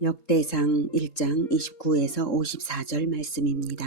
역대상 1장 29에서 54절 말씀입니다.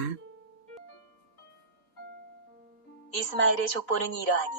이스마엘의 족보는 이러하니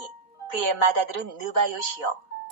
그의 맏아들은 느바요시요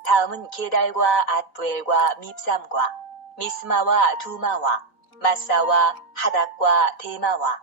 다음은 게달과 앗부엘과 밉삼과 미스마와 두마와 마사와 하닥과 데마와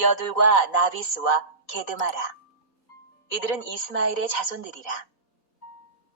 여둘과 나비스와 게드마라. 이들은 이스마엘의 자손들이라.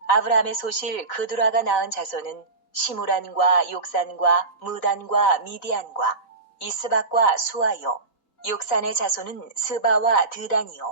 아브라함의 소실 그두라가 낳은 자손은 시므란과 욕산과 무단과 미디안과 이스박과 수아요. 욕산의 자손은 스바와 드단이요.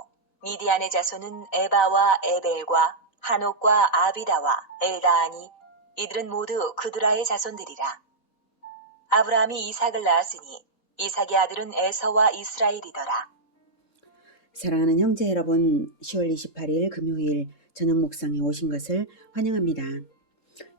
미디안의 자손은 에바와 에벨과 한옥과 아비다와 엘다하니 이들은 모두 그두라의 자손들이라. 아브라함이 이삭을 낳았으니 이삭의 아들은 에서와 이스라엘이더라. 사랑하는 형제 여러분, 10월 28일 금요일 저녁 목상에 오신 것을 환영합니다.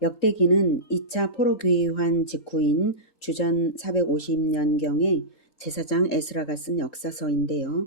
역대기는 2차 포로귀환 직후인 주전 450년경에 제사장 에스라가 쓴 역사서인데요.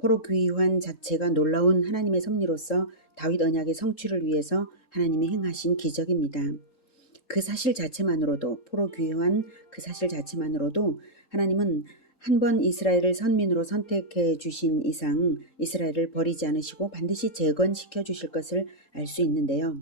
포로귀환 자체가 놀라운 하나님의 섭리로서 다윗 언약의 성취를 위해서 하나님이 행하신 기적입니다. 그 사실 자체만으로도 포로귀환 그 사실 자체만으로도 하나님은 한 번 이스라엘을 선민으로 선택해 주신 이상 이스라엘을 버리지 않으시고 반드시 재건시켜 주실 것을 알 수 있는데요.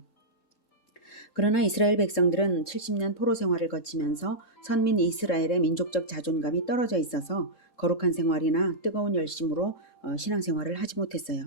그러나 이스라엘 백성들은 70년 포로 생활을 거치면서 선민 이스라엘의 민족적 자존감이 떨어져 있어서 거룩한 생활이나 뜨거운 열심으로 신앙생활을 하지 못했어요.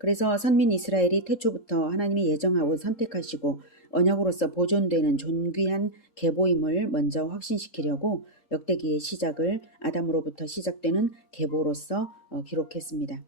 그래서 선민 이스라엘이 태초부터 하나님이 예정하고 선택하시고 언약으로서 보존되는 존귀한 계보임을 먼저 확신시키려고 역대기의 시작을 아담으로부터 시작되는 계보로서 기록했습니다.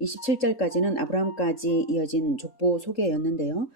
27절까지는 아브라함까지 이어진 족보 소개였는데요.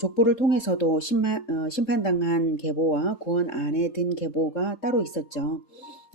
족보를 통해서도 심판당한 계보와 구원 안에 든 계보가 따로 있었죠.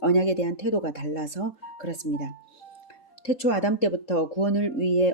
언약에 대한 태도가 달라서 그렇습니다. 태초 아담 때부터 구원을 위해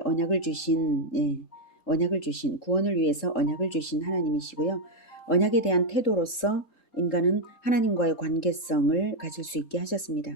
구원을 위해서 언약을 주신 하나님이시고요. 언약에 대한 태도로서 인간은 하나님과의 관계성을 가질 수 있게 하셨습니다.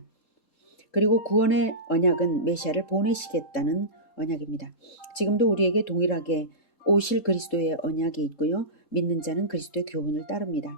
그리고 구원의 언약은 메시아를 보내시겠다는 언약입니다. 지금도 우리에게 동일하게 오실 그리스도의 언약이 있고요. 믿는 자는 그리스도의 교훈을 따릅니다.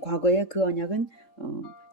과거에 그 언약은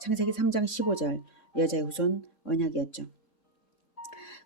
창세기 3장 15절 여자의 후손 언약이었죠.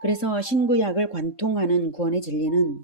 그래서 신구약을 관통하는 구원의 진리는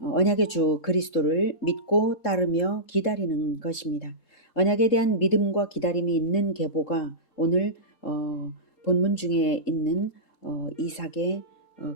언약의 주 그리스도를 믿고 따르며 기다리는 것입니다. 언약에 대한 믿음과 기다림이 있는 계보가 오늘 본문 중에 있는 이삭의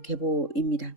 계보입니다.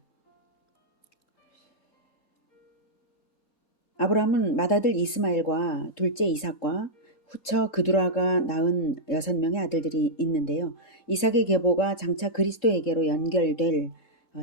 아브라함은 맏아들 이스마엘과 둘째 이삭과 후처 그두라가 낳은 6명의 아들들이 있는데요. 이삭의 계보가 장차 그리스도에게로 연결될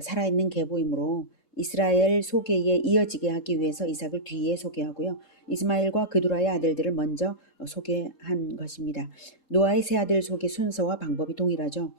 살아있는 계보이므로 이스라엘 소개에 이어지게 하기 위해서 이삭을 뒤에 소개하고요. 이스마엘과 그두라의 아들들을 먼저 소개한 것입니다. 노아의 세 아들 소개 순서와 방법이 동일하죠.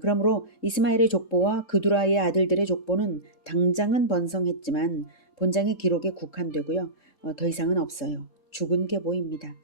그러므로 이스마엘의 족보와 그두라의 아들들의 족보는 당장은 번성했지만 본장의 기록에 국한되고요. 더 이상은 없어요. 죽은 계보입니다.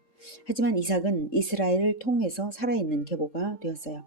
하지만 이삭은 이스라엘을 통해서 살아있는 계보가 되었어요.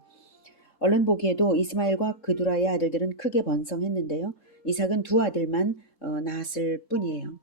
얼른 보기에도 이스마엘과 그두라의 아들들은 크게 번성했는데요. 이삭은 두 아들만 낳았을 뿐이에요.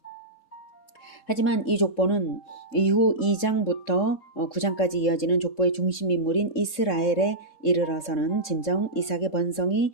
하지만 이 족보는 이후 2장부터 9장까지 이어지는 족보의 중심 인물인 이스라엘에 이르러서는 진정 이삭의 번성에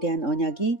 대한 언약이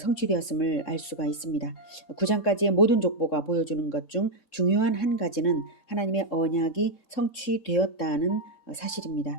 성취되었음을 알 수가 있습니다. 9장까지의 모든 족보가 보여주는 것 중 중요한 한 가지는 하나님의 언약이 성취되었다는 사실입니다.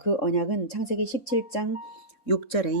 그 언약은 창세기 17장 6절에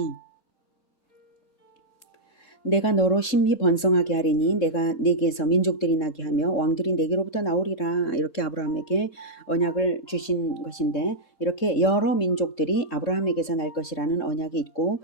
내가 너로 심히 번성하게 하리니 내가 네게서 민족들이 나게 하며 왕들이 네게로부터 나오리라 이렇게 아브라함에게 언약을 주신 것인데 이렇게 여러 민족들이 아브라함에게서 날 것이라는 언약이 있고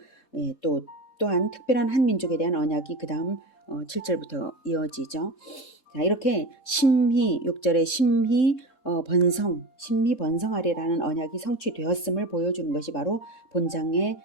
또한 특별한 한 민족에 대한 언약이 그 다음 7절부터 이어지죠. 자, 이렇게 6절에 심히 번성하리라는 언약이 성취되었음을 보여주는 것이 바로 본장의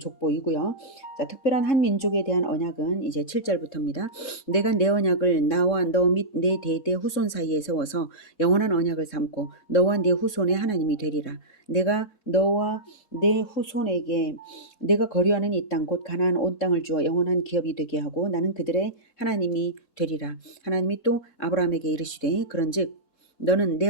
족보이고요. 자, 특별한 한 민족에 대한 언약은 이제 7절부터입니다. 내가 내 언약을 나와 너 및 내 대대 후손 사이에 세워서 영원한 언약을 삼고 너와 네 후손의 하나님이 되리라. 내가 너와 내 후손에게 내가 거류하는 이 땅 곧 가나안 온 땅을 주어 영원한 기업이 되게 하고 나는 그들의 하나님이 되리라. 하나님이 또 아브라함에게 이르시되 그런즉 너는 내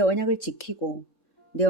언약을 지키고 내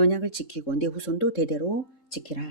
후손도 대대로 지키라.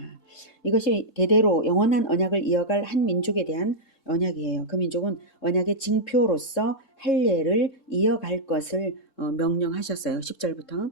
이것이 대대로 영원한 언약을 이어갈 한 민족에 대한 언약이에요. 그 민족은 언약의 징표로서 할례를 이어갈 것을 명령하셨어요. 10절부터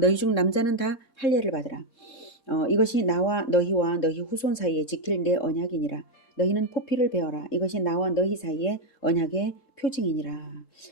너희 중 남자는 다 할례를 받으라. 이것이 나와 너희와 너희 후손 사이에 지킬 내 언약이니라. 너희는 포피를 베어라. 이것이 나와 너희 사이에 언약의 표징이니라.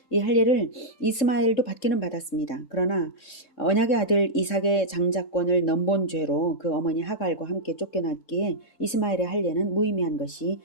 이 할례를 이스마엘도 받기는 받았습니다. 그러나 언약의 아들 이삭의 장자권을 넘본 죄로 그 어머니 하갈과 함께 쫓겨났기에 이스마엘의 할례는 무의미한 것이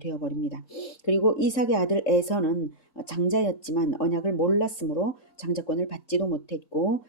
되어버립니다. 그리고 이삭의 아들 에서는 장자였지만 언약을 몰랐으므로 장자권을 받지도 못했고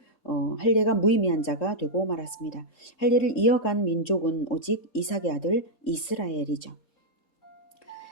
할례가 무의미한 자가 되고 말았습니다. 할례를 이어간 민족은 오직 이삭의 아들 이스라엘이죠.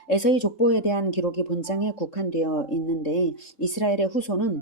에서의 족보에 대한 기록이 본장에 국한되어 있는데 이스라엘의 후손은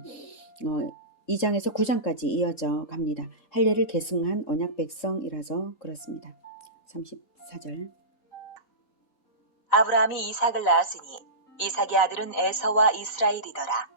2장에서 9장까지 이어져 갑니다. 할례를 계승한 언약 백성이라서 그렇습니다. 34절 아브라함이 이삭을 낳았으니 이삭의 아들은 에서와 이스라엘이더라.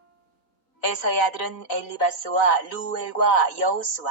에서의 아들은 엘리바스와 루엘과 여호수와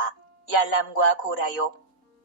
얄람과 고라요.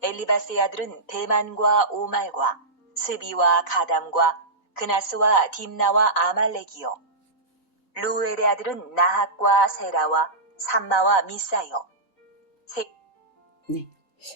엘리바스의 아들은 대만과 오말과 스비와 가담과 그나스와 딥나와 아말렉이요. 루엘의 아들은 나핫과 세라와 삼마와 미사요. 네,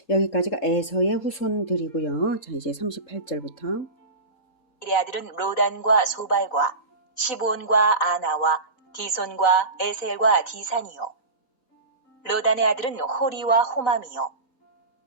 여기까지가 에서의 후손들이고요. 자, 이제 38절부터 의 아들은 로단과 소발과 시본과 아나와 디손과 에셀과 디산이요. 로단의 아들은 호리와 호맘이요.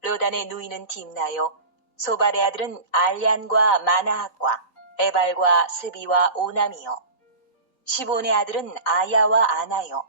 로단의 누이는 딥나요. 소발의 아들은 알얀과 마나핫과 에발과 스비와 오남이요. 시본의 아들은 아야와 아나요.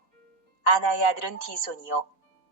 아나의 아들은 디손이요.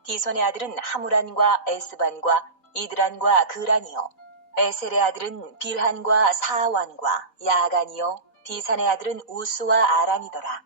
디손의 아들은 하무란과 에스반과 이드란과 그란이요. 에셀의 아들은 빌한과 사완과 야간이요. 디산의 아들은 우스와 아란이더라.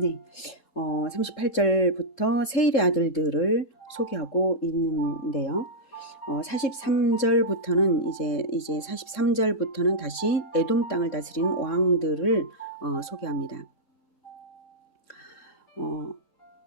네, 38절부터 세일의 아들들을 소개하고 있는데요. 43절부터는 이제 43절부터는 다시 에돔 땅을 다스리는 왕들을 소개합니다.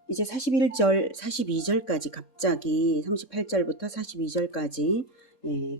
이제 42절까지 갑자기 38절부터 42절까지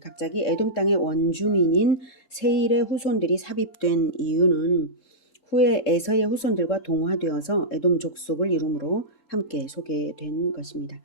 갑자기 에돔 땅의 원주민인 세일의 후손들이 삽입된 이유는 후에 에서의 후손들과 동화되어서 에돔 족속을 이름으로 함께 소개된 것입니다.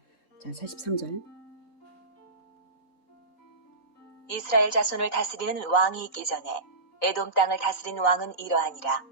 자, 43절. 이스라엘 자손을 다스리는 왕이 있기 전에 에돔 땅을 다스린 왕은 이러하니라.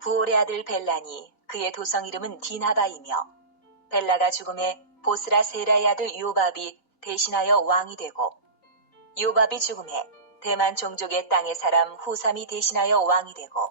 부올의 아들 벨란이 그의 도성 이름은 디나바이며 벨라가 죽음에 보스라 세라의 아들 요밥이 대신하여 왕이 되고 요밥이 죽음에 대만 종족의 땅의 사람 후삼이 대신하여 왕이 되고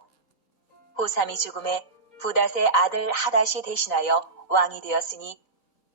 후삼이 죽음에 부닷의 아들 하닷이 대신하여 왕이 되었으니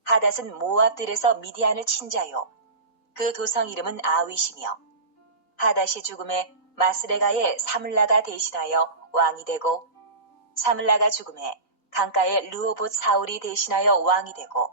하닷은 모압들에서 미디안을 친 자요. 그 도성 이름은 아윗이며 하닷이 죽음에 마스레가의 사물라가 대신하여 왕이 되고 사물라가 죽음에 강가의 르호봇 사울이 대신하여 왕이 되고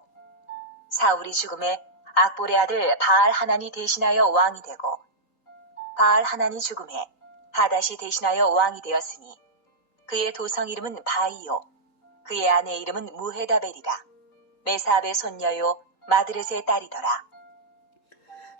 사울이 죽음에 악볼의 아들 바알 하난이 대신하여 왕이 되고 바알 하난이 죽음에 하닷이 대신하여 왕이 되었으니 그의 도성 이름은 바이요 그의 아내 이름은 무헤다벨이라. 메사압의 손녀요 마드렛의 딸이더라.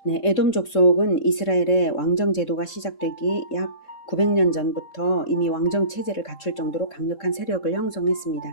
네, 에돔 족속은 이스라엘의 왕정 제도가 시작되기 약 900년 전부터 이미 왕정 체제를 갖출 정도로 강력한 세력을 형성했습니다.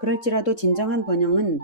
그럴지라도 진정한 번영은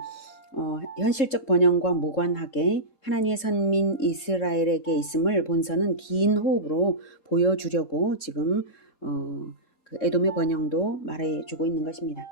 현실적 번영과 무관하게 하나님의 선민 이스라엘에게 있음을 본서는 긴 호흡으로 보여주려고 지금 그 에돔의 번영도 말해주고 있는 것입니다.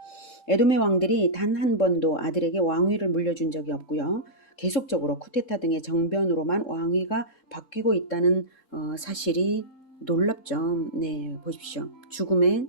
에돔의 왕들이 단 한 번도 아들에게 왕위를 물려준 적이 없고요. 계속적으로 쿠데타 등의 정변으로만 왕위가 바뀌고 있다는 사실이 놀랍죠. 네, 보십시오. 죽음에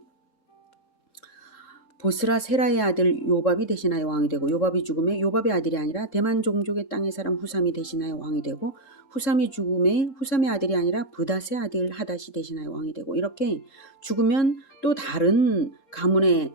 보스라 세라의 아들 요밥이 대신하여 왕이 되고, 요밥이 죽음에 요밥의 아들이 아니라 대만 종족의 땅의 사람 후삼이 대신하여 왕이 되고, 후삼이 죽음에 후삼의 아들이 아니라 브닷의 아들 하닷이 대신하여 왕이 되고, 이렇게 죽으면 또 다른 가문의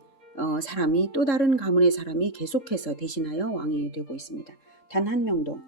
사람이 계속해서 대신하여 왕이 되고 있습니다. 단 한 명도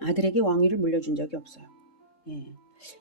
아들에게 왕위를 물려준 적이 없어요. 예.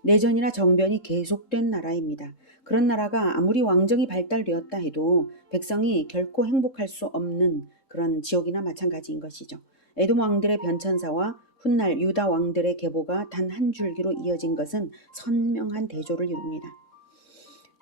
내전이나 정변이 계속된 나라입니다. 그런 나라가 아무리 왕정이 발달되었다 해도 백성이 결코 행복할 수 없는 그런 지옥이나 마찬가지인 것이죠. 에돔 왕들의 변천사와 훗날 유다 왕들의 계보가 단 한 줄기로 이어진 것은 선명한 대조를 이룹니다.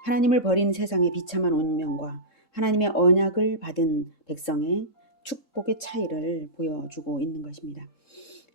하나님을 버린 세상의 비참한 운명과 하나님의 언약을 받은 백성의 축복의 차이를 보여주고 있는 것입니다.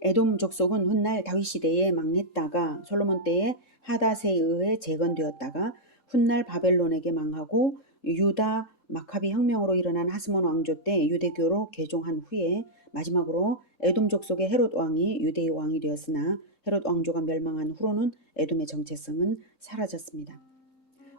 에돔 족속은 훗날 다윗 시대에 망했다가 솔로몬 때에 하닷에 의해 재건되었다가 훗날 바벨론에게 망하고 유다 마카비 혁명으로 일어난 하스몬 왕조 때 유대교로 개종한 후에 마지막으로 에돔 족속의 헤롯 왕이 유대의 왕이 되었으나 헤롯 왕조가 멸망한 후로는 에돔의 정체성은 사라졌습니다.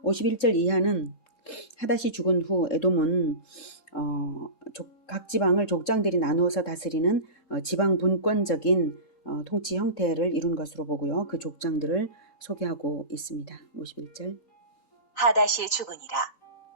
51절 이하는 하닷이 죽은 후 에돔은 각 지방을 족장들이 나누어서 다스리는 지방 분권적인 통치 형태를 이룬 것으로 보고요. 그 족장들을 소개하고 있습니다. 51절. 하닷이 죽으니라.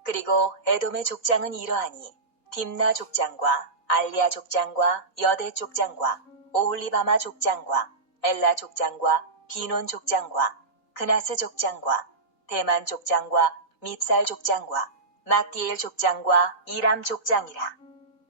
그리고 에돔의 족장은 이러하니 딥나 족장과 알리아 족장과 여대 족장과 오홀리바마 족장과 엘라 족장과 비논 족장과 그나스 족장과 대만 족장과 밉살 족장과 막디엘 족장과 이람 족장이라.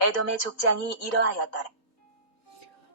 에돔의 족장이 이러하였더라.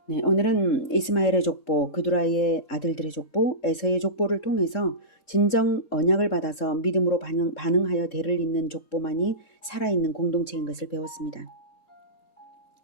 네, 오늘은 이스마엘의 족보, 그두라의 아들들의 족보, 에서의 족보를 통해서 진정 언약을 받아서 믿음으로 반응하여 대를 잇는 족보만이 살아있는 공동체인 것을 배웠습니다.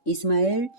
이스마엘,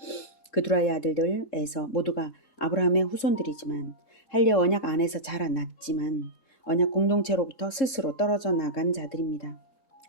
그두라의 아들들, 에서 모두가 아브라함의 후손들이지만 할례 언약 안에서 자라났지만 언약 공동체로부터 스스로 떨어져 나간 자들입니다.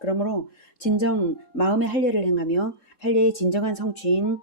그러므로 진정 마음의 할례를 행하며 할례의 진정한 성취인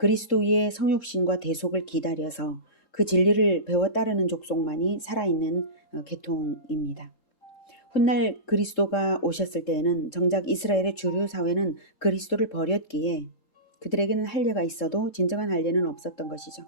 그리스도의 성육신과 대속을 기다려서 그 진리를 배워 따르는 족속만이 살아있는 계통입니다. 훗날 그리스도가 오셨을 때에는 정작 이스라엘의 주류 사회는 그리스도를 버렸기에 그들에게는 할례가 있어도 진정한 할례는 없었던 것이죠.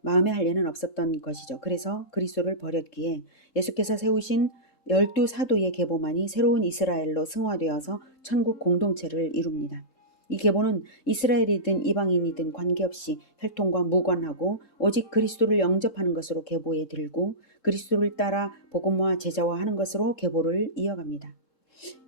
마음의 할례는 없었던 것이죠. 그래서 그리스도를 버렸기에 예수께서 세우신 12사도의 계보만이 새로운 이스라엘로 승화되어서 천국 공동체를 이룹니다. 이 계보는 이스라엘이든 이방인이든 관계없이 혈통과 무관하고 오직 그리스도를 영접하는 것으로 계보에 들고 그리스도를 따라 복음화 제자화하는 것으로 계보를 이어갑니다.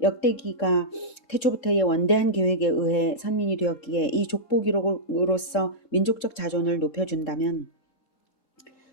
역대기가 태초부터의 원대한 계획에 의해 선민이 되었기에 이 족보기록으로서 민족적 자존을 높여준다면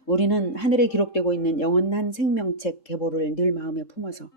우리는 하늘에 기록되고 있는 영원한 생명책 계보를 늘 마음에 품어서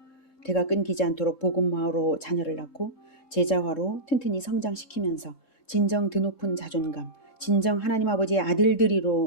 대가 끊기지 않도록 복음화로 자녀를 낳고 제자화로 튼튼히 성장시키면서 진정 드높은 자존감, 진정 하나님 아버지의 아들들이노라는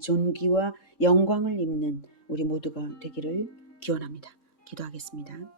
존귀와 영광을 입는 우리 모두가 되기를 기원합니다. 기도하겠습니다.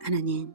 하나님,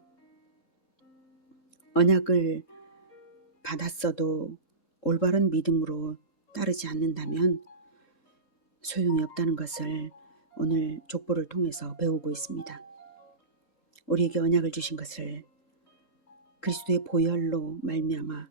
언약을 받았어도 올바른 믿음으로 따르지 않는다면 소용이 없다는 것을 오늘 족보를 통해서 배우고 있습니다. 우리에게 언약을 주신 것을 그리스도의 보혈로 말미암아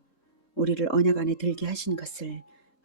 우리를 언약 안에 들게 하신 것을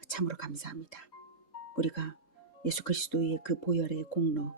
참으로 감사합니다. 우리가 예수 그리스도의 그 보혈의 공로,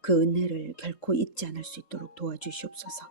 그 은혜를 결코 잊지 않을 수 있도록 도와주시옵소서.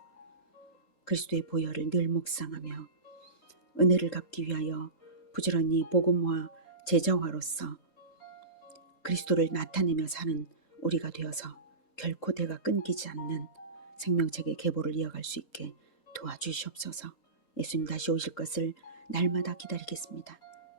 그리스도의 보혈을 늘 묵상하며 은혜를 갚기 위하여 부지런히 복음화 제자화로서 그리스도를 나타내며 사는 우리가 되어서 결코 대가 끊기지 않는 생명책의 계보를 이어갈 수 있게 도와주시옵소서. 예수님 다시 오실 것을 날마다 기다리겠습니다.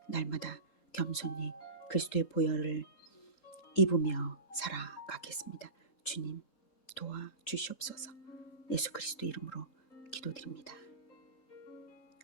날마다 겸손히 그리스도의 보혈을 입으며 살아가겠습니다. 주님 도와주시옵소서. 예수 그리스도 이름으로 기도드립니다.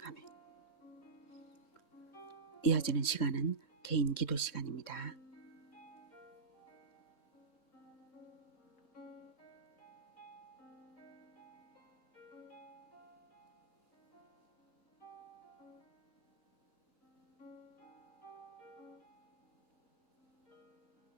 아멘. 이어지는 시간은 개인 기도 시간입니다.